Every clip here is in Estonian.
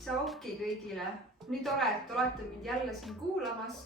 Tšauki kõigile! Nii tore, et olete mind jälle siin kuulamas.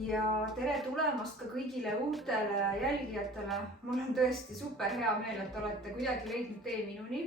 Ja tere tulemast ka kõigile uutele jälgijatele. Mul on tõesti super hea meel, et olete kuidagi leidnud tee minuni.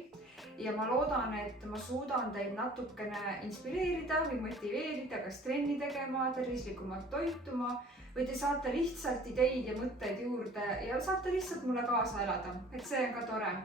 Ja ma loodan, et ma suudan teid natukene inspireerida või motiveerida kas trenni tegema, tervislikumalt toituma või te saate lihtsalt ideid ja mõtteid juurde ja saate lihtsalt mulle kaasa elada. Et see on ka tore.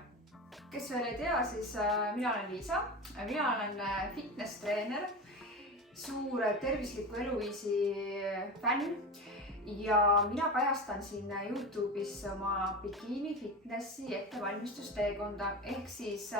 Kes veel ei tea, siis mina olen Liisa. Mina olen fitness-treener, suur tervisliku eluviisi fänn ja mina kajastan siin YouTube'is oma bikiini fitnessi ettevalmistusteekonda. Ehk siis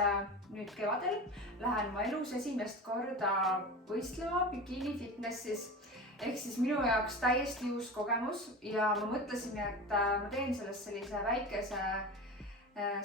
nüüd kevadel lähen ma elus esimest korda võistlema bikiini fitnessis. Ehk siis minu jaoks täiesti uus kogemus ja ma mõtlesin, et ma teen sellest sellise väikese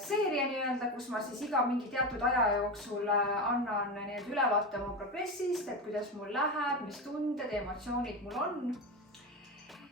seeria nii-öelda, kus ma siis iga mingi teatud aja jooksul annan ülevaate oma progressist, et kuidas mul läheb, mis tunded ja emotsioonid mul on.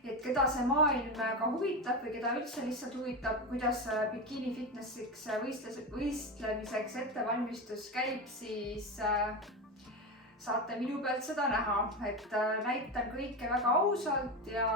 Et keda see maailm ka huvitab või keda üldse lihtsalt huvitab, kuidas bikiini fitnessiks võistlemiseks ettevalmistus käib, siis saate minu pealt seda näha. Et näitan kõike väga ausalt ja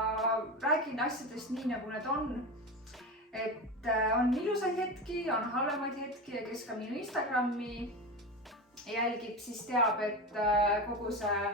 räägin asjadest nii, nagu need on. Et on ilusaid hetki, on halvemaid hetki ja kes ka minu Instagrami jälgib, siis teab, et kogu see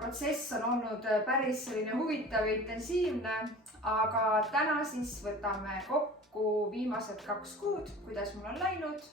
protsess on olnud päris selline huvitav ja intensiivne. Aga täna siis võtame kokku viimased 2 kuud, kuidas mul on läinud,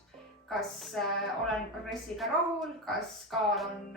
kas olen progressiga rahul, kas kaal on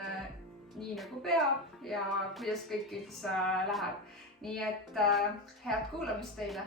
nii nagu peab ja kuidas kõik üldse läheb. Nii et head kuulamist teile.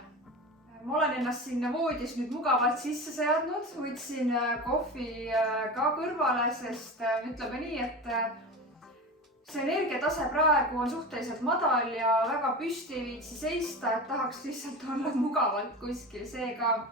Ma olen ennast sinna voodis nüüd mugavalt sisse seadnud, võtsin kohvi ka kõrvale, sest ütleme nii, et see energiatase praegu on suhteliselt madal ja väga püsti ei viitsi seista, et tahaks lihtsalt olla mugavalt kuskil. Seega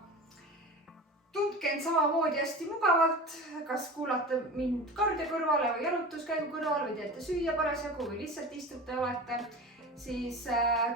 tundke end samamoodi hästi mugavalt, kas kuulate mind kardio kõrvale või jalutuskäigu kõrval või teete süüa parasjagu või lihtsalt istute ja olete. Siis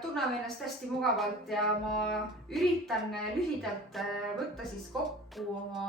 tunneme ennast hästi mugavalt ja ma üritan lühidalt võtta siis kokku oma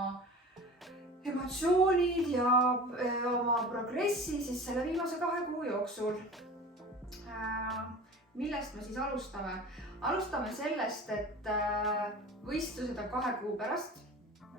emotsioonid ja oma progressi siis selle viimase 2 kuu jooksul. Millest me siis alustame? Alustame sellest, et võistlused on 2 kuu pärast.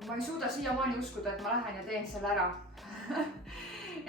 Ma ei suuda siiamaani uskuda, et ma lähen ja teen selle ära.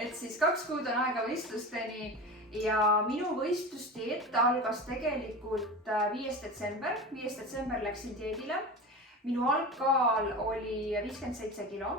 Et siis 2 kuud on aega võistlusteni. Ja minu võistlusdieet algas tegelikult 5. detsember. 5. detsember läksin dieedile. Minu algkaal oli 57 kilo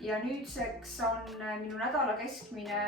ja nüüdseks on minu nädala keskmine,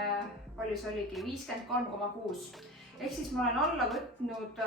palju see oligi, 53,6. Ehk siis ma olen alla võtnud,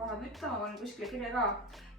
kohe ütlema, ma olen kuskile kirja ka.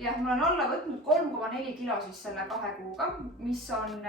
Jah, ma olen alla võtnud 3,4 kilo siis selle 2 kuuga, mis on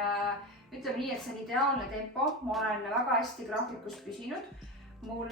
ütleme nii, et see on ideaalne tempo. Ma olen väga hästi graafikus püsinud. Mul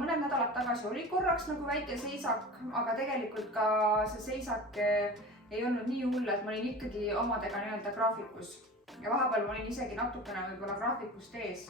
mõned nädalad tagasi oli korraks nagu väike seisak, aga tegelikult ka see seisak ei olnud nii hull, et ma olin ikkagi omadega nii-öelda graafikus. Ja vahepeal ma olin isegi natukene võib-olla graafikust ees.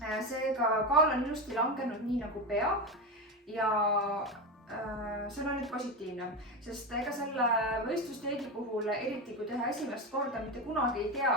Seega kaal on ilusti langenud nii nagu peab ja see on ainult positiivne, sest ega selle võistlusdieedi puhul, eriti kui teha esimest korda, mitte kunagi ei tea,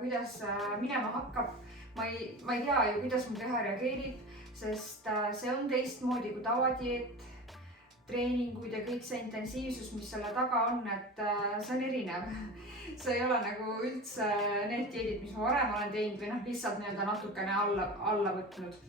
kuidas minema hakkab. Ma ei tea ju, kuidas mu keha reageerib, sest see on teistmoodi kui tavadieet, treeningud ja kõik see intensiivsus, mis selle taga on, et see on erinev. See ei ole nagu üldse need dieedid, mis ma varem olen teinud või lihtsalt natukene alla võtnud.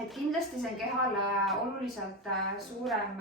Et kindlasti see on kehale oluliselt suurem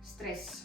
stress.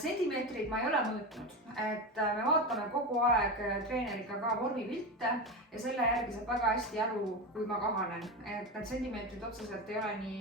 Sentimeetrid ma ei ole mõõtnud, et me vaatame kogu aeg treeneriga ka vormipilte ja selle järgi saab väga hästi aru, kui ma kahanen. Et need sentimeetrid otseselt ei ole nii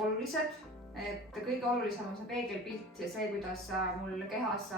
olulised, et kõige olulisem on see peegelpilt ja see, kuidas mul kehas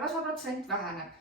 rasvaprotsent väheneb.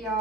Ja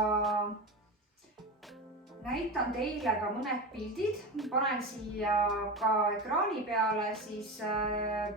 näitan teile ka mõned pildid, panen siia ka ekraani peale siis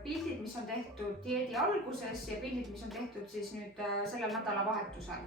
pildid, mis on tehtud dieedi alguses ja pildid, mis on tehtud siis nüüd sellel nädalavahetusel.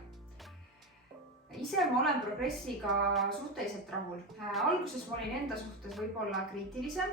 Ise ma olen progressiga suhteliselt rahul. Alguses ma olin enda suhtes võib-olla kriitilisem,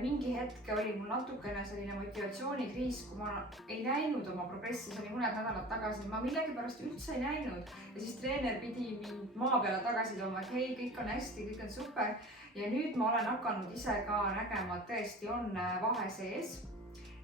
mingi hetk oli mul natukene selline motivatsioonikriis, kui ma ei näinud oma progressi, see oli mõned nädalad tagasi, ma millegipärast üldse ei näinud ja siis treener pidi mind maa peale tagasi tooma, et hei, kõik on hästi, kõik on super ja nüüd ma olen hakanud ise ka nägema, et tõesti on vahe sees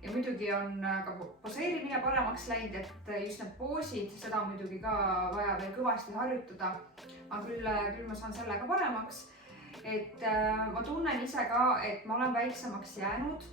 ja muidugi on ka poseerimine paremaks läinud, et just need poosid, seda muidugi ka vaja veel kõvasti harjutada, aga küll ma saan sellega paremaks. Et ma tunnen ise ka, et ma olen väiksemaks jäänud,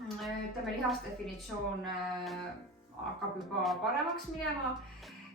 ütleme lihasdefinitsioon hakkab juba paremaks minema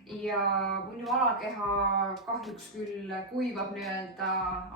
ja minu alakeha kahjuks küll kuivab nii-öelda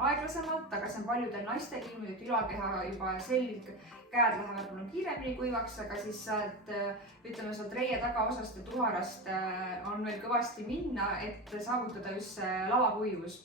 aeglasemalt, aga see on paljudel naistel niimoodi, et ülakeha juba selg, käed lähevad mul kiiremini kuivaks, aga siis ütleme sealt reie tagaosast ja tuharast on veel kõvasti minna, et saavutada just see lavakuivus.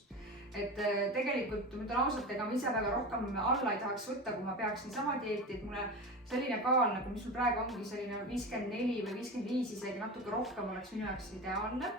Et tegelikult ma ütlen ausalt, ega ma ise väga rohkem alla ei tahaks võtta, kui ma peaks niisama dieeti, et mulle selline kaal, nagu mis mul praegu ongi selline 54 või 55, isegi natuke rohkem oleks minu jaoks ideaalne.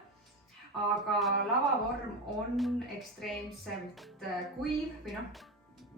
Aga lavavorm on ekstreemselt kuiv või noh,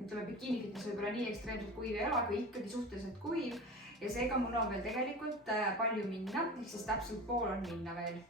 ütleme bikiinifitness võib-olla nii ekstreemselt kuiv ei ole, aga ikkagi suhteliselt kuiv ja seega mul on veel tegelikult palju minna, ehk siis täpselt pool on minna veel.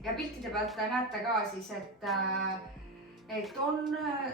Ja piltide pealt näete ka siis, et on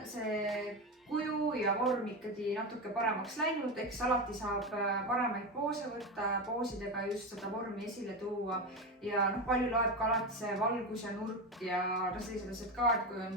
see kuju ja vorm ikkagi natuke paremaks läinud, eks alati saab paremaid poose võtta, poosidega just seda vormi esile tuua ja palju loeb ka alati see valgus ja nurk ja sellised asjad ka, et kui on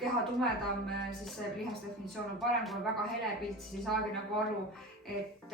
keha tumedam, siis see lihasdefinitsioon on parem, kui on väga hele pilt, siis ei saagi nagu aru, et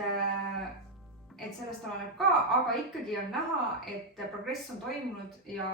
sellest oleneb ka, aga ikkagi on näha, et progress on toimunud ja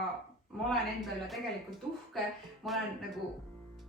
ma olen enda üle tegelikult uhke, ma olen nagu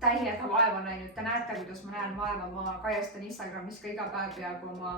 täiega vaeva näinud, te näete, kuidas ma näen vaeva, ma kajastan Instagramis ka iga päev peaaegu oma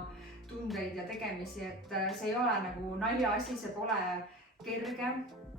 tundeid ja tegemisi, et see ei ole nagu naljaasi, see pole kerge,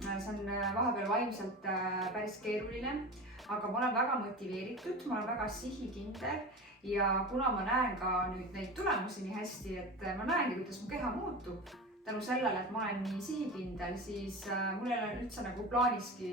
see on vahepeal vaimselt päris keeruline, aga ma olen väga motiveeritud, ma olen väga sihikindel ja kuna ma näen ka nüüd neid tulemusi nii hästi, et ma näengi, kuidas mu keha muutub tänu sellele, et ma olen nii sihikindel, siis mul ei ole üldse nagu plaaniski,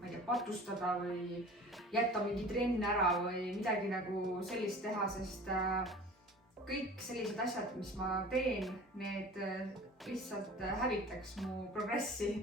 ma ei tea, patustada või jätta mingi trenn ära või midagi nagu sellist teha, sest kõik sellised asjad, mis ma teen, need lihtsalt hävitaks mu progressi.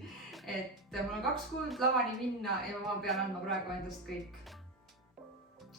Et mul on 2 kuud lavani minna ja ma pean andma praegu endast kõik.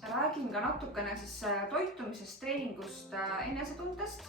Räägin ka natukene siis toitumisest, treeningust, enesetundest.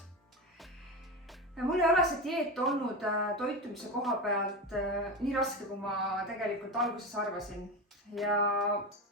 Mul ei ole see dieet olnud toitumise koha pealt nii raske, kui ma tegelikult alguses arvasin. Ja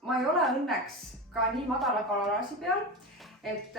ma ei ole õnneks ka nii madala kaloraaži peal, et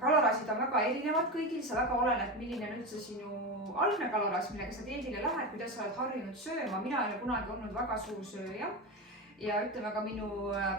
kaloraažid on väga erinevad kõigil, see väga oleneb, milline on üldse sinu algne kaloraaž, millega sa dieedile lähed, kuidas sa oled harjunud sööma. Mina ei ole kunagi olnud väga suur sööja ja ütleme ka minu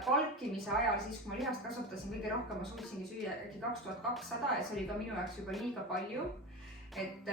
palkimise ajal, siis kui ma lihast kasvatasin, kõige rohkem ma suutsingi süüa äkki 2200 ja see oli ka minu jaoks juba liiga palju. Et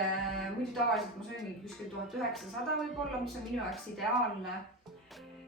muidu tavaliselt ma sööngi kuskil 1900 võib-olla, mis on minu jaoks ideaalne.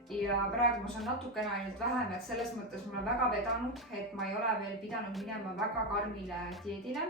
Ja praegu ma saan natukene ainult vähem, et selles mõttes mul on väga vedanud, et ma ei ole veel pidanud minema väga karmile dieedile.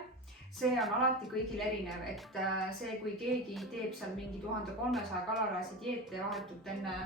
See on alati kõigil erinev, et see, kui keegi teeb seal mingi 1300 kaloraaži dieeti ja vahetult enne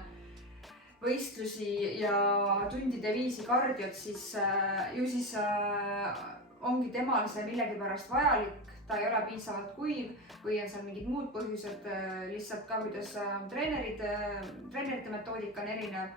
võistlusi ja tundide viisi kardiot, siis ju siis ongi temal see millegipärast vajalik. Ta ei ole piisavalt kuiv või on seal mingid muud põhjused, lihtsalt ka kuidas treenerite metoodika on erinev.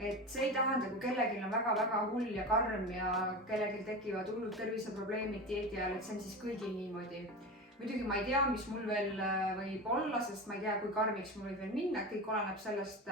Et see ei tähenda, kui kellelgi on väga-väga hull ja karm ja kellelgi tekivad hullud terviseprobleemid dieedi ajal, et see on siis kõigil niimoodi. Muidugi ma ei tea, mis mul veel võib olla, sest ma ei tea, kui karmiks mul võib veel minna, kõik oleneb sellest,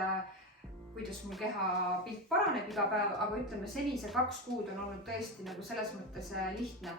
kuidas mul keha pilt paraneb iga päev, aga ütleme, seni see 2 kuud on olnud tõesti nagu selles mõttes lihtne.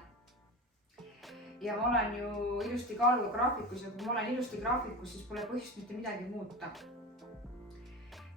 Ja ma olen ju ilusti kaaluga graafikus ja kui ma olen ilusti graafikus, siis pole põhjust mitte midagi muuta.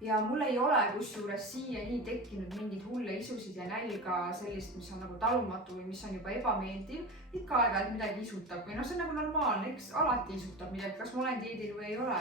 Ja mul ei ole kusjuures siiani tekkinud mingid hulle isusid ja nälga sellist, mis on nagu talumatu või mis on juba ebameeldiv. Ikka aeg-ajalt midagi isutab või see on nagu normaalne, eks alati isutab midagi, kas ma olen dieedil või ei ole.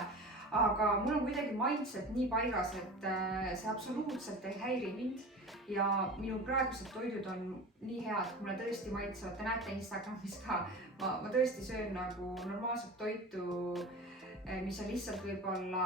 Aga mul on kuidagi mindset nii paigas, et see absoluutselt ei häiri mind. Ja minu praegused toidud on nii head, mulle tõesti maitsevad, te näete Instagramis ka, ma tõesti söön nagu normaalset toitu, mis on lihtsalt võib-olla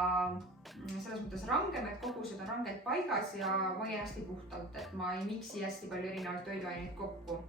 selles mõttes rangem, et kogused on rangelt paigas ja ma hoian hästi puhtalt, et ma ei miksi hästi palju erinevaid toiduaineid kokku.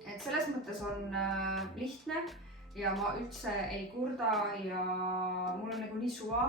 et selles mõttes on lihtne ja ma üldse ei kurda ja mul on nagu nii suva,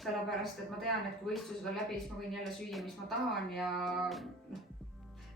sellepärast et ma tean, et kui võistlused on läbi, siis ma võin jälle süüa, mis ma tahan ja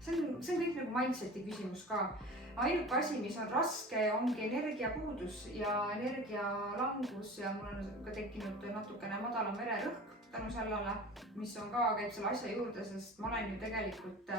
see on kõik nagu mindseti küsimus ka. Ainuke asi, mis on raske, ongi energiapuudus ja energialangus ja mul on ka tekkinud natukene madalam vererõhk tänu sellele, mis on ka, käib selle asja juurde, sest ma olen ju tegelikult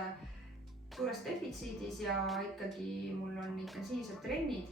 suures defitsiidis ja ikkagi mul on intensiivsed trennid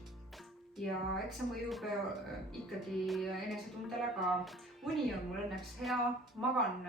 ja eks see mõjub ikkagi enesetundele ka. Uni on mul õnneks hea, magan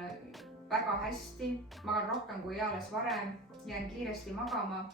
väga hästi, magan rohkem kui eales varem, jään kiiresti magama.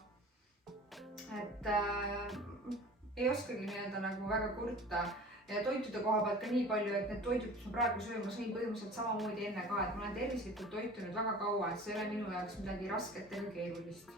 Et ei oskagi nii-öelda nagu väga kurta ja toitude koha pealt ka nii palju, et need toidud, mis ma praegu söön, ma sõin põhimõtteliselt samamoodi enne ka, et ma olen tervislikult toitunud väga kaua, et see ei ole minu jaoks midagi rasket ega keerulist.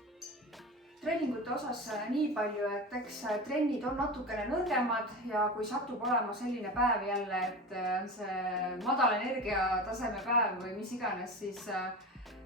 Treeningute osas nii palju, et eks trennid on natukene nõrgemad ja kui satub olema selline päev jälle, et on see madala energiataseme päev või mis iganes, siis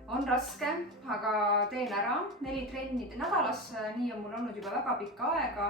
on raske, aga teen ära 4 trenni nädalas, nii on mul olnud juba väga pikka aega.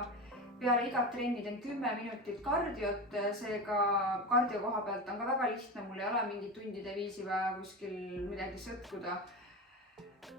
Peale igat trenni teen 10 minutit kardiot, seega kardio koha pealt on ka väga lihtne, mul ei ole mingit tundide viisi vaja kuskil midagi sõtkuda.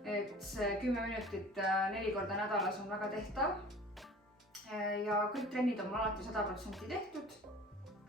Et see 10 minutit 4 korda nädalas on väga tehtav. Ja kõik trennid on mul alati 100% tehtud.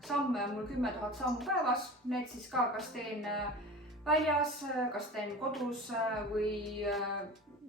Samme on mul 10 000 sammu päevas, need siis ka kas teen väljas, kas teen kodus või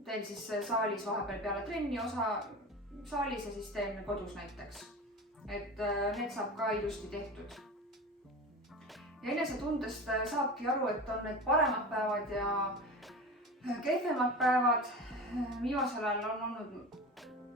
teen siis saalis vahepeal peale trenni osa saalis ja siis teen kodus näiteks. Et need saab ka ilusti tehtud. Ja enesetundest saabki aru, et on need paremad päevad ja kehvemad päevad. Viimasel ajal on olnud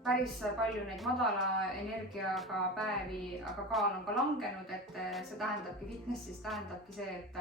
päris palju neid madala energiaga päevi, aga kaal on ka langenud, et see tähendabki fitnessis, tähendabki see, et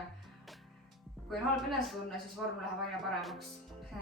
kui on halb enesetunne, siis vorm läheb aina paremaks.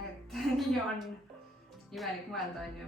Et nii on imelik mõelda, on ju.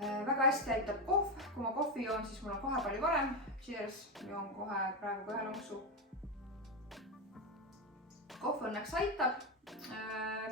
Väga hästi aitab kohv. Kui ma kohvi joon, siis mul on kohe palju varem. Cheers, joon kohe praegu kohe lonksu. Kohv õnneks aitab.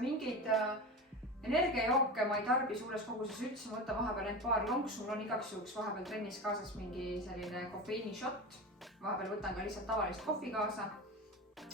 Mingeid energiajooke ma ei tarbi suures koguses üldse. Ma võtan vahepeal ainult paar lonksu. Mul on igaks juhuks vahepeal trennis kaasas mingi selline kofeiini shot. Vahepeal võtan ka lihtsalt tavalist kohvi kaasa.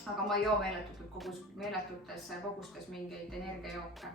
Aga ma ei joo meeletutes kogustes mingeid energiajooke.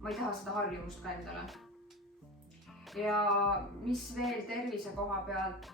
Ma ei taha seda harjumust ka endale. Ja mis veel tervise koha pealt,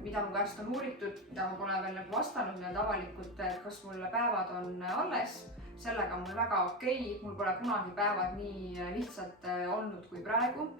mida mu käest on uuritud, mida ma pole veel vastanud need avalikult, kas mul päevad on alles, sellega on mul väga okei. Mul pole kunagi päevad nii lihtsalt olnud kui praegu.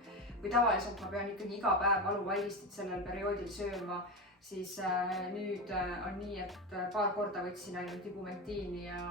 Kui tavaliselt ma pean ikkagi iga päev valuvallistit sellel perioodil sööma, siis nüüd on nii, et paar korda võtsin ainult ibumentiini ja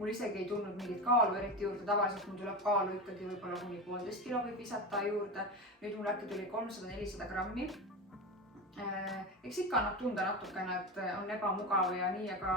mul isegi ei tulnud mingit kaalu eriti juurde. Tavaliselt mul tuleb kaalu ikkagi võib-olla kuni 1,5 kilo võib visata juurde. Nüüd mul äkki tuli 300-400 grammi. Eks ikka annab tunda natukene, et on ebamugav ja nii, aga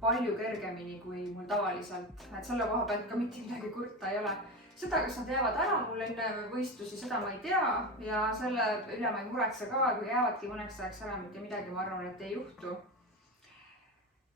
palju kergemini kui mul tavaliselt. Et selle koha pealt ka mitte midagi kurta ei ole. Seda, kas nad jäävad ära mul enne võistlusi, seda ma ei tea ja selle üle ma ei muretse ka, kui jäävadki mõneks ajaks ära, mitte midagi, ma arvan, et ei juhtu.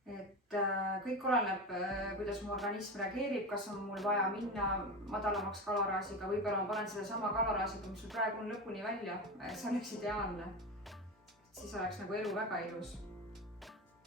Et kõik oleneb, kuidas mu organism reageerib, kas on mul vaja minna madalamaks kaloraažiga, võib-olla ma panen selle sama kaloraažiga, mis sul praegu on lõpuni välja. See oleks ideaalne. Siis oleks nagu elu väga ilus.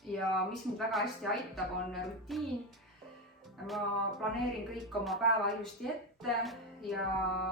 Ja mis mind väga hästi aitab, on rutiin. Ma planeerin kõik oma päeva ilusti ette ja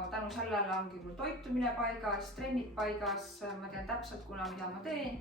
tänu sellele ongi mul toitumine paigas, trennid paigas, ma tean täpselt, kuna mida ma teen.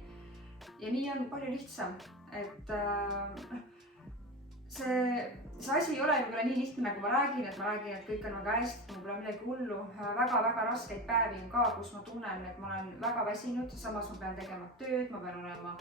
Ja nii on palju lihtsam. Et see asi ei ole juba nii lihtne, nagu ma räägin, et kõik on väga hästi, mul pole midagi hullu. Väga raskeid päevi on ka, kus ma tunnen, et ma olen väga väsinud, samas ma pean tegema tööd, ma pean olema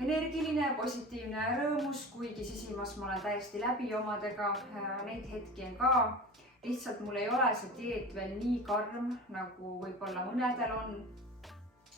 energiline, positiivne ja rõõmus, kuigi sisimas ma olen täiesti läbi omadega. Neid hetki on ka. Lihtsalt mul ei ole see dieet veel nii karm, nagu võib-olla mõnedel on.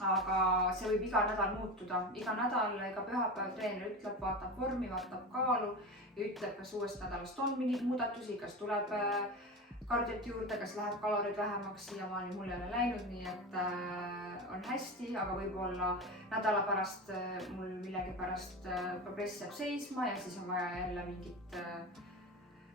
Aga see võib iga nädal muutuda. Iga nädal, iga pühapäev treener ütleb, vaatab vormi, vaatab kaalu ja ütleb, kas uuest nädalast on mingeid muudatusi, kas tuleb kardiot juurde, kas läheb kalorid vähemaks. Siiamaani mul ei ole läinud, nii et on hästi, aga võib-olla nädala pärast mul millegipärast progress jääb seisma ja siis on vaja jälle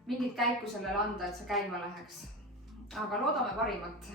mingit käiku sellele anda, et see käima läheks. aga loodame parimat.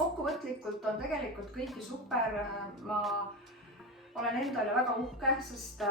Kokkuvõtlikult on tegelikult kõik ju super. Ma olen endale väga uhke, sest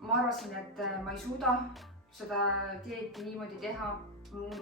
ma arvasin, et ma ei suuda seda dieeti niimoodi teha.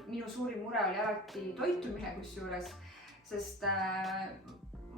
Minu suurim mure oli alati toitumine kusjuures, sest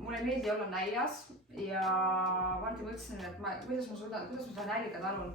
mulle ei meeldi olla näljas ja ma alati mõtlesin, et kuidas ma seda nälga talun.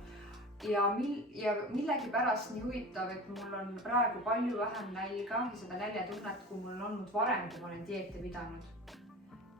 Ja millegipärast nii huvitav, et mul on praegu palju vähem nälga ja seda näljatunnet, kui mul on olnud varem, kui ma olen dieete pidanud.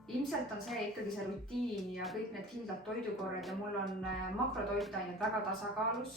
Ilmselt on see ikkagi see rutiin ja kõik need kindlad toidukorred ja mul on makrotoitained väga tasakaalus.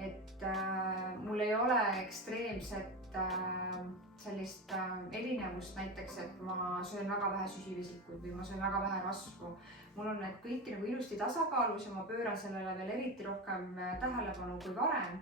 Et mul ei ole ekstreemset sellist erinevust näiteks, et ma söön väga vähe süsivesikuid või ma söön väga vähe rasvu. Mul on need kõik nagu ilusti tasakaalus ja ma pööran sellele veel eriti rohkem tähelepanu kui varem.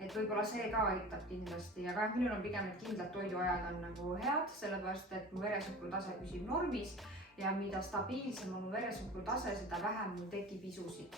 Et võib-olla see ka aitab kindlasti, aga minul on pigem need kindlad toiduajad on nagu head, sellepärast et mu veresuhkrutase püsib normis ja mida stabiilsem on mu veresuhkrutase, seda vähem mul tekib isusid.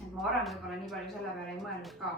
Et ma varem võib-olla nii palju selle peale ei mõelnud ka.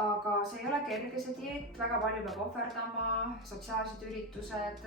Aga see ei ole kerge see dieet, väga palju peab ohverdama, sotsiaalsed üritused.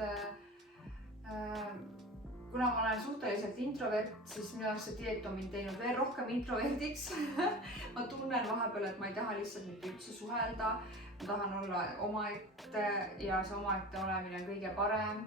Kuna ma olen suhteliselt introvert, siis minu arust see dieet on mind teinud veel rohkem introverdiks. Ma tunnen vahepeal, et ma ei taha lihtsalt mitte üldse suhelda. Ma tahan olla omaette ja see omaette olemine on kõige parem.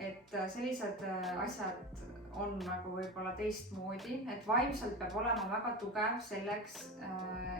Et sellised asjad on nagu võib-olla teistmoodi, et vaimselt peab olema väga tugev selleks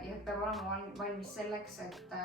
ja peab olema valmis selleks, et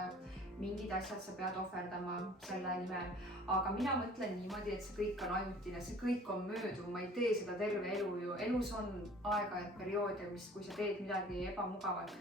mingid asjad sa pead ohverdama selle nimel. Aga mina mõtlen niimoodi, et see kõik on ajutine, see kõik on mööduv, ma ei tee seda terve elu ju. Elus on aeg-ajalt perioode, kui sa teed midagi ebamugavat.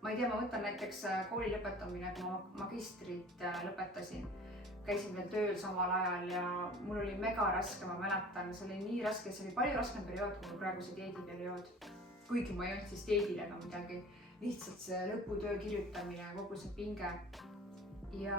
Ma ei tea, ma võtan näiteks kooli lõpetamine, kui ma magistrit lõpetasin. Käisin veel tööl samal ajal ja mul oli mega raske, ma mäletan, see oli nii raske, see oli palju raskem periood, kui mul praegu see dieediperiood. Kuigi ma ei olnud siis dieedil ega midagi, lihtsalt see lõputöö kirjutamine, kogu see pinge. Ja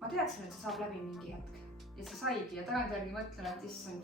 ma teadsin, et see saab läbi mingi hetk ja see saigi ja tagantjärgi mõtlen, et issand,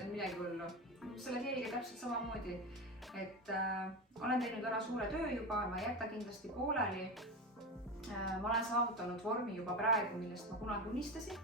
midagi hullu. Selle dieediga täpselt samamoodi, et olen teinud ära suure töö juba, ma ei jäta kindlasti pooleli. Ma olen saavutanud vormi juba praegu, millest ma kunagi unistasin.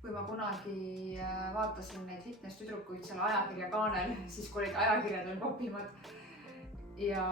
Kui ma kunagi vaatasin neid fitness-tüdrukuid selle ajakirja kaanel, siis kui olid ajakirjad veel popimad ja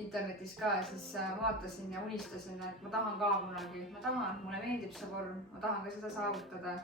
internetis ka, siis vaatasin ja unistasin, et ma tahan ka kunagi, mulle meeldib see vorm, ma tahan ka seda saavutada.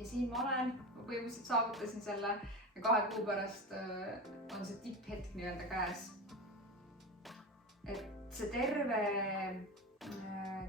Ja siin ma olen, ma põhimõtteliselt saavutasin selle ja 2 kuu pärast on see tipphetk nii-öelda käes. Et see terve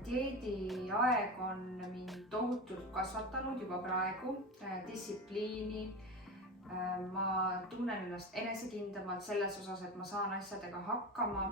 dieedi aeg on mind tohutult kasvatanud juba praegu, distsipliini. Ma tunnen ennast enesekindlamalt selles osas, et ma saan asjadega hakkama.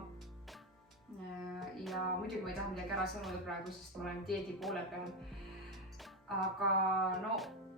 Ja muidugi ma ei taha midagi ära sõnuda praegu, sest ma olen dieedi poole peal. Aga no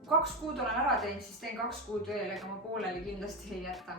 2 kuud olen ära teinud, siis teen 2 kuud veel, ega ma pooleli kindlasti ei jäta.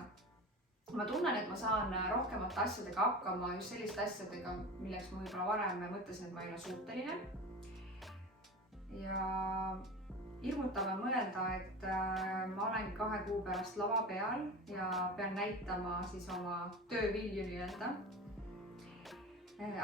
Ma tunnen, et ma saan rohkemate asjadega hakkama, just selliste asjadega, milleks ma võib-olla varem mõtlesin, et ma ei ole suuteline. Ja hirmutav on mõelda, et ma olen 2 kuu pärast lava peal ja pean näitama siis oma töövilju nii-öelda.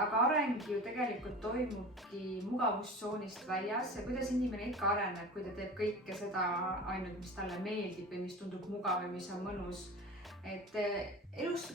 Aga areng ju tegelikult toimubki mugavustsoonist väljas ja kuidas inimene ikka areneb, kui ta teeb kõike seda ainult, mis talle meeldib või mis tundub mugav ja mis on mõnus. Et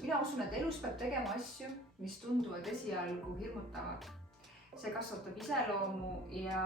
mina usun, et elus peab tegema asju, mis tunduvad esialgu hirmutavad. See kasvatab iseloomu ja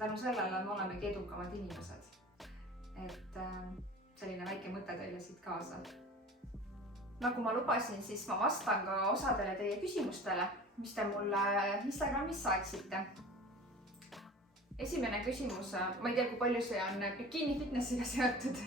tänu sellele me olemegi edukamad inimesed. Et selline väike mõte teile siit kaasa. Nagu ma lubasin, siis ma vastan ka osadele teie küsimustele, mis te mulle Instagramis saatsite. Esimene küsimus, ma ei tea, kui palju see on bikini fitnessiga seotud,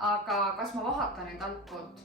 aga kas ma vahatan neid altpoolt?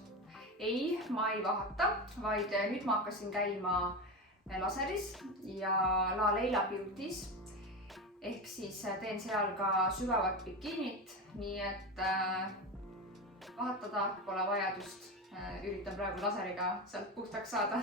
Ei, ma ei vahata, vaid nüüd ma hakkasin käima laseris ja La Leila Beauty's. Ehk siis teen seal ka sügavat bikinit, nii et vahatada pole vajadust. Üritan praegu laseriga sealt puhtaks saada.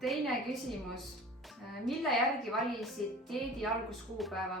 Teine küsimus. Mille järgi valisid dieedi alguskuupäeva?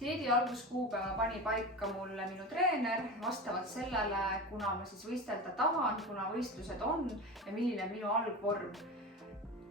Dieedi alguskuupäeva pani paika mulle minu treener vastavalt sellele, kuna ma siis võistelda tahan, kuna võistlused on ja milline on minu algvorm.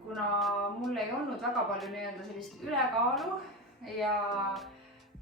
kuna mul ei olnud väga palju nii-öelda sellist ülekaalu ja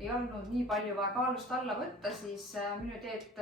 ei olnud nii palju vaja kaalust alla võtta, siis minu dieet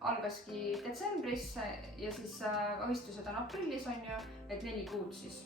algaski detsembris ja siis võistlused on aprillis, on ju, et 4 kuud siis.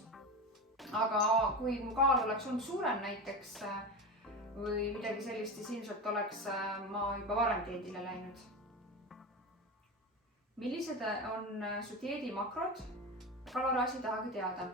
Aga kui mu kaal oleks olnud suurem näiteks või midagi sellist, siis ilmselt oleks ma juba varem dieedile läinud. Millised on su dieedi makrod? Kaloraaži tahagi teada.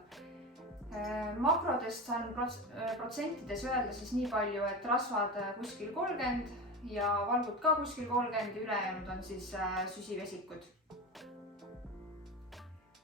Makrodest saan protsentides öelda siis nii palju, et rasvad kuskil 30 ja valgud ka kuskil 30, ülejäänud on siis süsivesikud.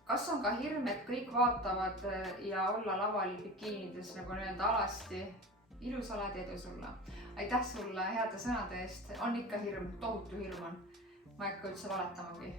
Kas on ka hirm, et kõik vaatavad ja olla laval bikiinides nagu nii-öelda alasti? Ilus oled, edu sulle. Aitäh sulle heade sõnade eest. On ikka hirm, tohutu hirm on. Ma ei hakka üldse valetamagi.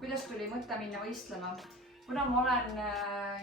Kuidas tuli mõte minna võistlema? Kuna ma olen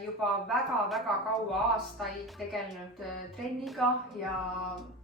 juba väga kaua aastaid tegelenud trenniga ja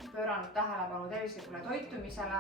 pööranud tähelepanu tervislikule toitumisele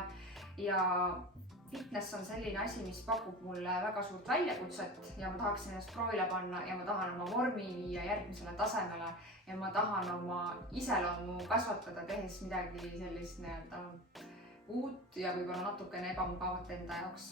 ja fitness on selline asi, mis pakub mulle väga suurt väljakutset ja ma tahaksin ennast proovile panna ja ma tahan oma vormi viia järgmisele tasemele ja ma tahan oma iseloomu kasvatada, tehes midagi sellist nii-öelda uut ja võib-olla natukene ebamugavat enda jaoks.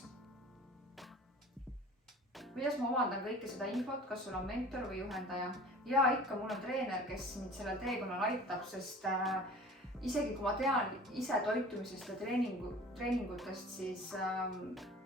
Kuidas ma omandan kõike seda infot, kas sul on mentor või juhendaja? Ja ikka mul on treener, kes mind sellel teekonnal aitab, sest isegi kui ma tean ise toitumisest ja treeningutest, siis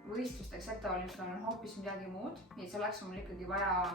võistlusteks ettevalmistamine on hoopis midagi muud. Ja selleks on mul ikkagi vaja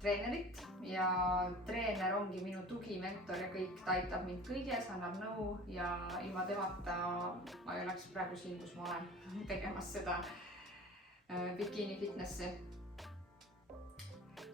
treenerit ja treener ongi minu tugi, mentor ja kõik, ta aitab mind kõiges, annab nõu ja ilma temata ma ei oleks praegu siin, kus ma olen tegemas seda bikiini fitnessi.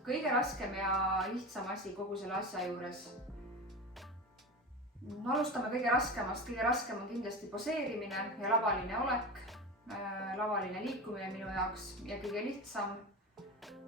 Kõige raskem ja lihtsam asi kogu selle asja juures. Alustame kõige raskemast. Kõige raskem on kindlasti poseerimine ja lavaline olek, lavaline liikumine minu jaoks ja kõige lihtsam,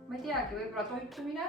ma ei teagi, võib-olla toitumine.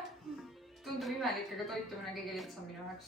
Tundub imelik, aga toitumine on kõige lihtsam minu jaoks.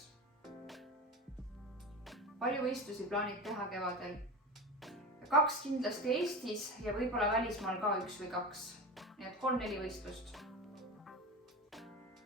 Palju võistlusi plaanid teha kevadel? 2 kindlasti Eestis ja võib-olla välismaal ka 1 või 2. Nii et 3-4 võistlust.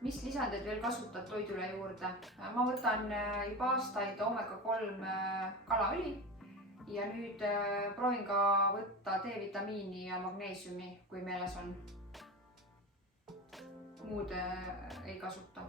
Mis lisandeid veel kasutad toidule juurde? Ma võtan juba aastaid omega-3 kalaõli ja nüüd proovin ka võtta D-vitamiini ja magneesiumi, kui meeles on. Muud ei kasuta.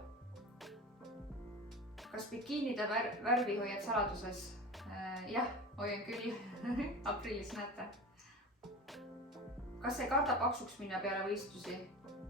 Kas bikiinide värvi hoiad saladuses? Jah, hoian küll. Aprillis näete. Kas ei karda paksuks minna peale võistlusi?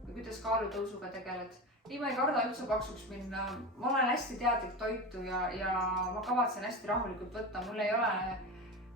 Või kuidas kaalutõusuga tegeled? Nii ma ei karda üldse paksuks minna. Ma olen hästi teadlik toitu ja ma kavatsen hästi rahulikult võtta. Mul ei ole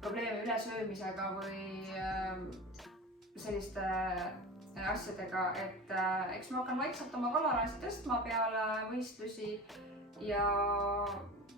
probleeme ülesöömisega või selliste asjadega, et eks ma hakkan vaikselt oma kaloraaži tõstma peale võistlusi ja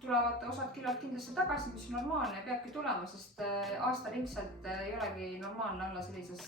tulevad osad kilod kindlasti tagasi, mis on normaalne ja peabki tulema, sest aastaringselt ei olegi normaalne olla sellises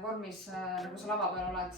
vormis, nagu sa lava peal oled.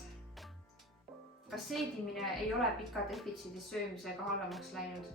Kas seedimine ei ole pika defitsiidis söömisega halvemaks läinud?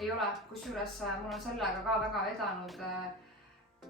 Ei ole, kusjuures mul on sellega ka väga vedanud,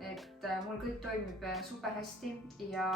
et mul kõik toimib super hästi ja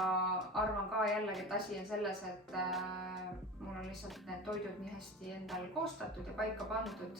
arvan ka jällegi, et asi on selles, et mul on lihtsalt need toidud nii hästi endal koostatud ja paika pandud,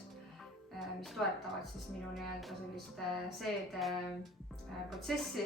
mis toetavad siis minu nii-öelda sellist seedeprotsessi.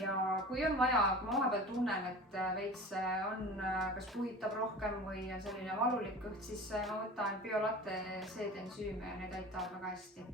Ja kui on vaja, kui ma vahepeal tunnen, et veits on kas puhitab rohkem või on selline valulik kõht, siis ma võtan biolatte seedensüüme ja need aitavad väga hästi.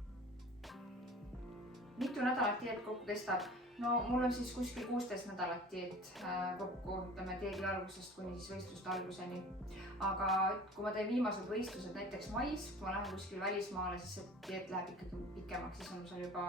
Mitu nädalat dieet kokku kestab? No mul on siis kuskil 16 nädalat dieet kokku, ütleme dieedi algusest kuni siis võistluste alguseni. Aga kui ma teen viimased võistlused näiteks mais, kui ma lähen kuskil välismaale, siis see dieet läheb ikkagi pikemaks, siis on seal juba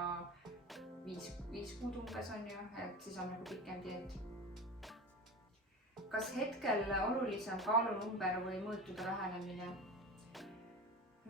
5 kuud umbes on ju, et siis on nagu pikem dieet. Kas hetkel olulisem kaalunumber või mõõtude vähenemine?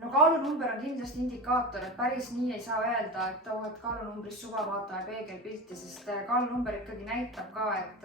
No kaalunumber on kindlasti indikaator, et päris nii ei saa öelda, et kaalunumbrist suva vaatame peegelpilti, sest kaalunumber ikkagi näitab ka, et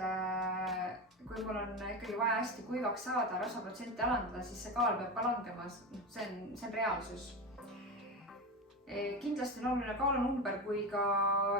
kui mul on ikkagi vaja hästi kuivaks saada, rasvaprotsenti alandada, siis see kaal peab ka langema, see on reaalsus. Kindlasti on oluline kaalunumber kui ka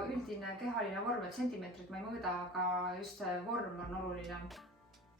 üldine kehaline vorm, et sentimeetrit ma ei mõõda, aga just see vorm on oluline.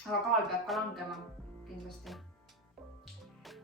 aga kaal peab ka langema kindlasti.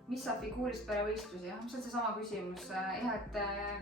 Mis saab figuurist peale võistlusi? See on seesama küsimus. Jah, et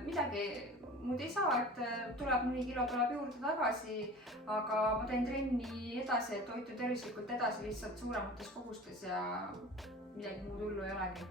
midagi muud ei saa, et tuleb mõni kilo tuleb juurde tagasi, aga ma teen trenni edasi, et toitu tervislikult edasi lihtsalt suuremates kogustes ja midagi muud hullu ei olegi.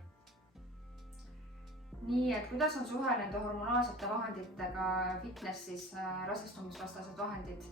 Nii, et kuidas on suhe nende hormonaalsete vahenditega, fitness siis rasestumisvastased vahendid?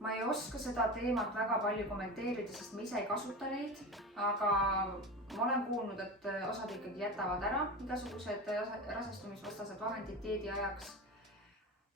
Ma ei oska seda teemat väga palju kommenteerida, sest ma ise ei kasuta neid, aga ma olen kuulnud, et osad ikkagi jätavad ära igasugused rasestumisvastased vahendid dieedi ajaks,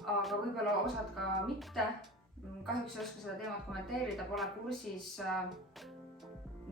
aga võib-olla osad ka mitte. Kahjuks ei oska seda teemat kommenteerida, pole kursis.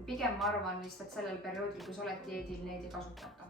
Pigem ma arvan vist, et sellel perioodil, kui sa oled dieedil, neid ei kasutata.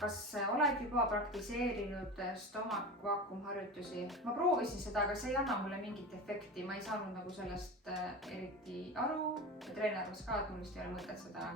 Kas oled juba praktiseerinud stomak vaakumharjutusi? Ma proovisin seda, aga see ei anna mulle mingit efekti. Ma ei saanud nagu sellest eriti aru. Ja treener arvas ka, et mul vist ei ole mõtet seda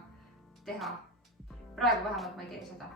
teha. Praegu vähemalt ma ei tee seda.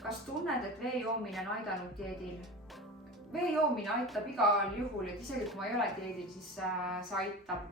Kas tunned, et vee joomine on aidanud dieedil? Vee joomine aitab igal juhul, et isegi kui ma ei ole dieedil, siis see aitab.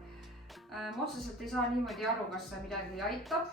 Ma otseselt ei saa niimoodi aru, kas see midagi aitab.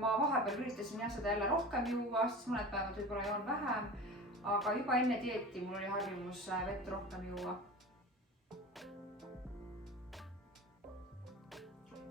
Ma vahepeal üritasin seda jälle rohkem juua, siis mõned päevad võib-olla joon vähem, aga juba enne dieeti mul oli harjumus vett rohkem juua.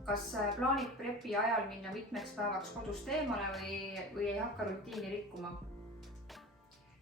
Kas plaanid prepi ajal minna mitmeks päevaks kodust eemale või ei hakka rutiini rikkuma?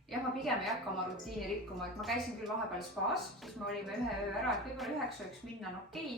Jah, ma pigem ei hakka oma rutiini rikkuma, et ma käisin küll vahepeal spaas, siis me olime ühe öö ära, et võib-olla 9 ööks minna on okei,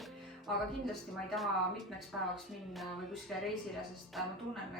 aga kindlasti ma ei taha mitmeks päevaks minna või kuskile reisile, sest ma tunnen,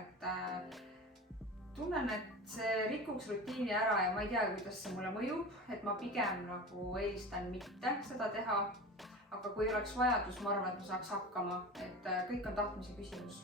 et see rikuks rutiini ära ja ma ei tea, kuidas see mulle mõjub, et ma pigem nagu eelistan mitte seda teha, aga kui oleks vajadus, ma arvan, et ma saaks hakkama, et kõik on tahtmise küsimus.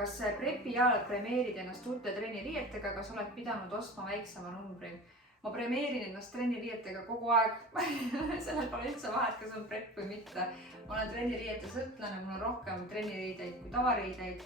Kas prepi ajal premeerid ennast uute trenniriietega, kas oled pidanud ostma väiksema numbri? Ma premeerin ennast trenniriietega kogu aeg. Sellel pole üldse vahet, kas on prep või mitte. Ma olen trenniriiete sõltlane, mul on rohkem trenniriideid kui tavariideid.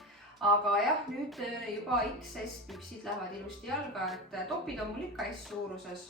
Aga jah, nüüd juba XS püksid lähevad ilusti jalga, et topid on mul ikka S suuruses.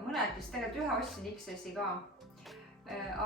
Mõned vist tegelikult ühe ostsin XS-i ka.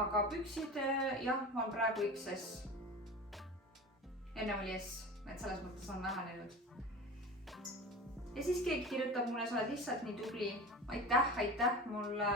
Aga püksid, jah, ma olen praegu XS. Enne oli S, et selles mõttes on vähenenud. Ja siis keegi kirjutab mulle, sa oled lihtsalt nii tubli. Aitäh, mulle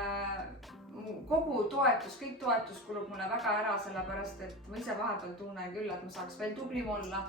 kogu toetus, kõik toetus kulub mulle väga ära, sellepärast et ma ise vahepeal tunnen küll, et ma saaks veel tublim olla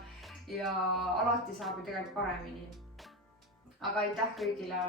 ja alati saab ju tegelikult paremini. Aga aitäh kõigile,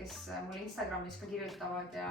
kes mulle Instagramis ka kirjutavad ja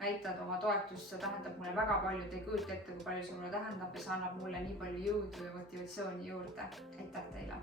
näitad oma toetust, see tähendab mulle väga palju, te ei kujuta ette, kui palju see mulle tähendab ja see annab mulle nii palju jõudu ja motivatsiooni juurde. Aitäh teile!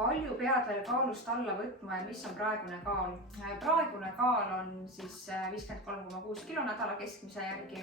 Palju pead veel kaalust alla võtma ja mis on praegune kaal? Praegune kaal on siis 53,6 kilo nädala keskmise järgi.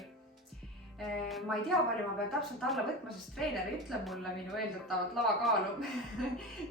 Ma ei tea, palju ma pean täpselt alla võtma, sest treener ei ütle mulle minu eeldatavat lavakaalu.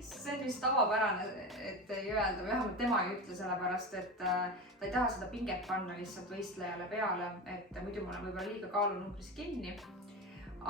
See on vist tavapärane, et ei öelda, vähemalt tema ei ütle sellepärast, et ta ei taha seda pinget panna lihtsalt võistlejale peale, et muidu ma olen võib-olla liiga kaalunumbris kinni.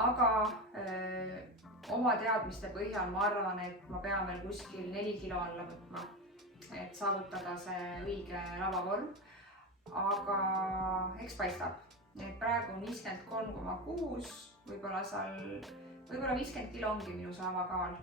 Aga oma teadmiste põhjal ma arvan, et ma pean veel kuskil 4 kilo alla võtma, et saavutada see õige lavavorm. Aga eks paistab. Praegu on 53,6, võib-olla 50 kilo ongi minu see lavakaal.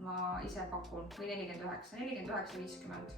Ma ise pakun, või 49,50.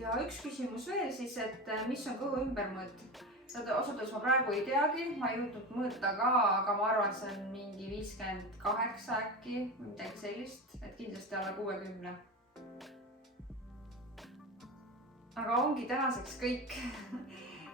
Ja üks küsimus veel siis, et mis on kõhu ümbermõõt? Osutades ma praegu ei teagi, ma ei jõudnud mõõta ka, aga ma arvan, see on mingi 58 äkki, midagi sellist, et kindlasti alla 60. Aga ongi tänaseks kõik,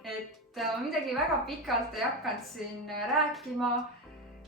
et midagi väga pikalt ei hakanud siin rääkima,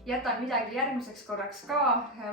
jätan midagi järgmiseks korraks ka,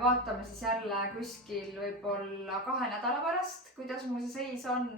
vaatame siis jälle kuskil võib-olla 2 nädala pärast, kuidas mul see seis on.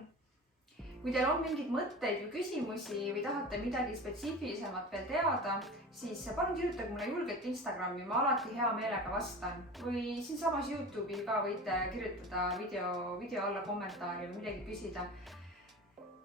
Kui teil on mingid mõtteid või küsimusi või tahate midagi spetsiifilisemat veel teada, siis palun kirjutage mulle julgelt Instagrami, ma alati hea meelega vastan. Või siinsamas YouTube'i ka võite kirjutada video alla kommentaari või midagi küsida.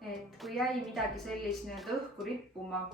Et kui jäi midagi sellist õhku rippuma,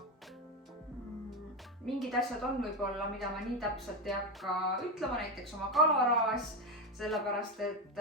mingid asjad on võib-olla, mida ma nii täpselt ei hakka ütlema, näiteks oma kalaraas, sellepärast et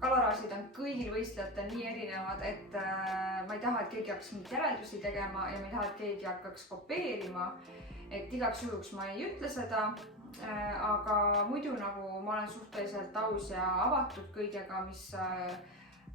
kaloraažid on kõigil võistlejatel nii erinevad, et ma ei taha, et keegi hakkaks mingeid järeldusi tegema ja ma ei taha, et keegi hakkaks kopeerima. Et igaks juhuks ma ei ütle seda, aga muidu nagu ma olen suhteliselt aus ja avatud kõigega, mis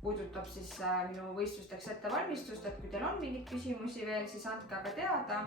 puudutab siis minu võistlusteks ettevalmistust, et kui teil on mingeid küsimusi veel, siis andke aga teada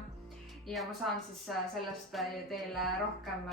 ja ma saan siis sellest teile rohkem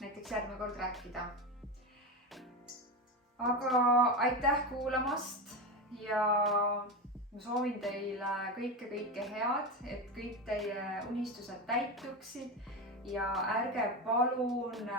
näiteks järgmine kord rääkida. Aga aitäh kuulamast ja ma soovin teile kõike head, et kõik teie unistused täituksid ja ärge palun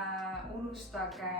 unustage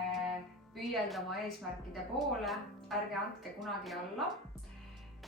püüelda oma eesmärkide poole, ärge andke kunagi alla.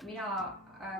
Mina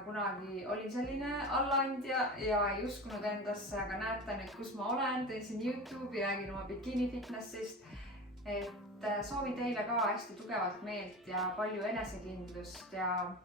kunagi olin selline allaandja ja ei uskunud endasse, aga näete nüüd, kus ma olen, teen siin YouTube'i, räägin oma bikini fitnessist. Et soovin teile ka hästi tugevat meelt ja palju enesekindlust ja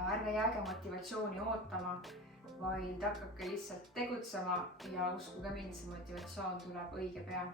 ärge jääge motivatsiooni ootama, vaid hakake lihtsalt tegutsema ja uskuge mind, see motivatsioon tuleb õige pea.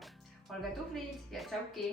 Olge tublid ja tšauki!